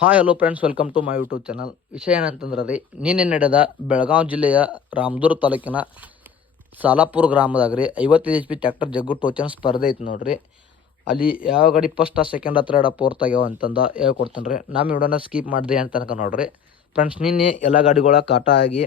Hi hello friends, welcome to my YouTube channel. ವಿಷಯ ಏನಂತಂದ್ರೆ ರೀ, ನಿನ್ನೆ ನಡೆದ ಬೆಳಗಾವಿ ಜಿಲ್ಲೆಯ ರಾಮದುರ್ಗ ತಾಲೂಕಿನ ಸಾಲಾಪುರ ಗ್ರಾಮದಾಗ ರೀ 55 HP ಟ್ರ್ಯಾಕ್ಟರ್ ಜಗ್ಗು ಟೋಚನ್ ಸ್ಪರ್ಧೆ ಐತೆ ನೋಡ್ರಿ. ಅಲ್ಲಿ ಯಾವ ಗಾಡಿ ಫಸ್ಟ್ ಸೆಕೆಂಡ್ ಥರ್ಡ್ ಫೋರ್ತ್ ಆಗ್ಯಾವ ಅಂತಂದ ಹೇಳ್ಕೊಡ್ತಾನೆ ರೀ. ನಮ್ಮ ವಿಡಿಯೋನ ಸ್ಕಿಪ್ ಮಾಡಿದೆ ಅಂತ ತನಕ ನೋಡ್ರಿ ಫ್ರೆಂಡ್ಸ್. ನಿನ್ನೆ ಎಲ್ಲ ಗಾಡಿಗಳ ಕಾಟ ಆಗಿ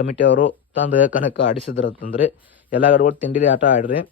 ಕಮಿಟಿಯವರು ತಂದು ಕನಕ ಆಡಿಸಿದ್ರು ಅಂತಂದ್ರೆ ಎಲ್ಲ ಗಾಡಿಗಳು ತಿಂಡಿಲಿ ಆಟ ಆಡ್ರಿ.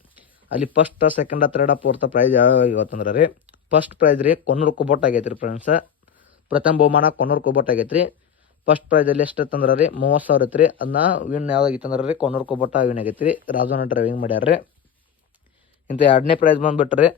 ಅಲ್ಲಿ first second third fourth prize ಯಾವ ಇವತ್ತಂದ್ರೆ ರೀ, ಫಸ್ಟ್ ಪ್ರೈಸ್ ರೀ ಕೊನ್ನೂರು ಕುಬೋಟ್ ಆಗೈತೆ ರೀ ಫ್ರೆಂಡ್ಸ್. ಪ್ರಥಮ ಬಹುಮಾನ ಕೊನ್ನೂರು ಕುಬೋಟ್ ಆಗೈತೆ ರೀ. ಫಸ್ಟ್ ಪ್ರೈಸಲ್ಲಿ ಎಷ್ಟು ಇತ್ತಂದ್ರೆ ರೀ 30,000 ಐತೆ ರೀ. ಅದನ್ನ ವಿನ್ ಯಾವ್ದಾಗಿತ್ತಂದ್ರೆ ರೀ ಕೊನ್ನೂರು ಕುಬೋಟ ವಿನ್ ಆಗೈತೆ ರೀ. ರಾಜುನ ಡ್ರೈವಿಂಗ್ ಮಾಡ್ಯಾರ. ಇಂಥ ಎರಡನೇ ಪ್ರೈಸ್ ಬಂದುಬಿಟ್ರೆ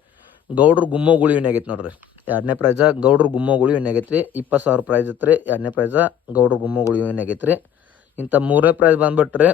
ಗೌಡ್ರ ಗುಮ್ಮೋಗುಳಿ ವಿನ್ ಆಗೈತೆ ನೋಡ್ರಿ. ಎರಡನೇ ಪ್ರೈಸ ಗೌಡ್ರ ಗುಮ್ಮೋಗುಳಿ ವಿನ್ ಆಗೈತೆ ರೀ. 20,000 ಪ್ರೈಸ್ ಇತ್ತು ರೀ. ಎರಡನೇ ಪ್ರೈಸ ಗೌಡ್ರ ಗುಮ್ಮೋಗುಳಿ ವಿನ್ ಆಗೈತೆ ರೀ. ಇಂಥ ಮೂರನೇ ಪ್ರೈಸ್ ಬಂದುಬಿಟ್ರೆ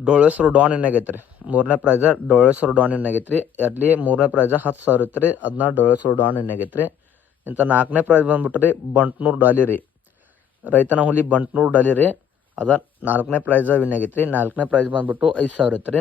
ಡೋಳೇಶ್ವರ ಡಾನ್ ವಿನ್ ಆಗೈತೆ ರೀ. ಮೂರನೇ ಪ್ರೈಸ ಡೋಳೇಶ್ವರ ಡಾನ್ ವಿನ್ ಆಗೈತೆ ರೀ. ಅಲ್ಲಿ ಮೂರನೇ ಪ್ರೈಸ 10,000 ಇತ್ತು ರೀ. ಅದನ್ನ ಡೋಳೇಶ್ವರ ಡಾನ್ ವಿನ್ ಆಗೈತೆ ರೀ. ಇಂಥ ನಾಲ್ಕನೇ ಪ್ರೈಸ್ ಬಂದುಬಿಟ್ರಿ ಬಂಟ್ನೂರು ಡಾಲಿ ರೀ. ರೈತನ ಹುಲಿ ಬಂಟ್ನೂರು ಡಾಲಿ ರೀ. ಅದ ನಾಲ್ಕನೇ ಪ್ರೈಸ ವಿನ್ ಆಗೈತೆ ರೀ. ನಾಲ್ಕನೇ ಪ್ರೈಸ್ ಬಂದುಬಿಟ್ಟು 5,000 ಇತ್ತು ರೀ.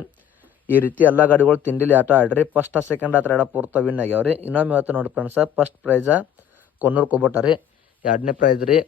ಈ ರೀತಿ ಎಲ್ಲ ಗಾಡಿಗಳು ತಿಂಡಿಲಿ ಆಟ ಆಡ್ರಿ. First second third fourth win ಆಗ್ಯಾವ ರೀ. ಇನ್ನೊಮ್ಮೆ ಇವತ್ತು ನೋಡಿ friends, first prize Konnur Kubota ರೀ. ಎರಡನೇ ಪ್ರೈಸ್ ರೀ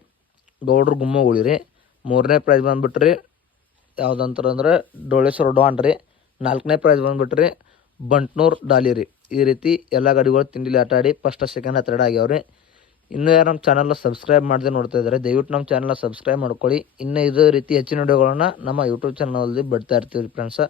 ಗೌಡ್ರ ಗುಮ್ಮೋಗುಳಿ ರೀ. ಮೂರನೇ ಪ್ರೈಸ್ ಬಂದುಬಿಟ್ರಿ ಯಾವುದಂತಾರೆ ಡೋಳೇಶ್ವರ ಡಾನ್ ರೀ. ನಾಲ್ಕನೇ ಪ್ರೈಸ್ ಬಂದುಬಿಟ್ರಿ ಬಂಟ್ನೂರು ಡಾಲಿ ರೀ. ಈ ರೀತಿ ಎಲ್ಲ ಗಾಡಿಗಳು ತಿಂಡಿಲಿ ಆಟ ಆಡಿ ಫಸ್ಟ್ ಸೆಕೆಂಡ್ ಥರ್ಡ್ ಆಗ್ಯಾವ್ರಿ. ಇನ್ನೂ ಯಾರು ನಮ್ಮ ಚಾನಲ್ನ ಸಬ್ಸ್ಕ್ರೈಬ್ ಮಾಡದೆ ನೋಡ್ತಾ ಇದ್ದಾರೆ, ದಯವಿಟ್ಟು ನಮ್ಮ ಚಾನಲ್ನ ಸಬ್ಸ್ಕ್ರೈಬ್ ಮಾಡ್ಕೊಳ್ಳಿ. ಇನ್ನು ಇದೇ ರೀತಿ ಹೆಚ್ಚಿನ ವಿಡಿಯೋಗಳನ್ನ ನಮ್ಮ ಯೂಟ್ಯೂಬ್ ಚಾನಲಲ್ಲಿ ಬಿಡ್ತಾ ಇರ್ತೀವಿ ಫ್ರೆಂಡ್ಸ್.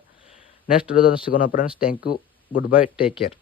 ನೆಕ್ಸ್ಟ್ ವಿಡಿಯೋದಲ್ಲಿ ಸಿಗೋಣ friends. Thank you, good bye, take care.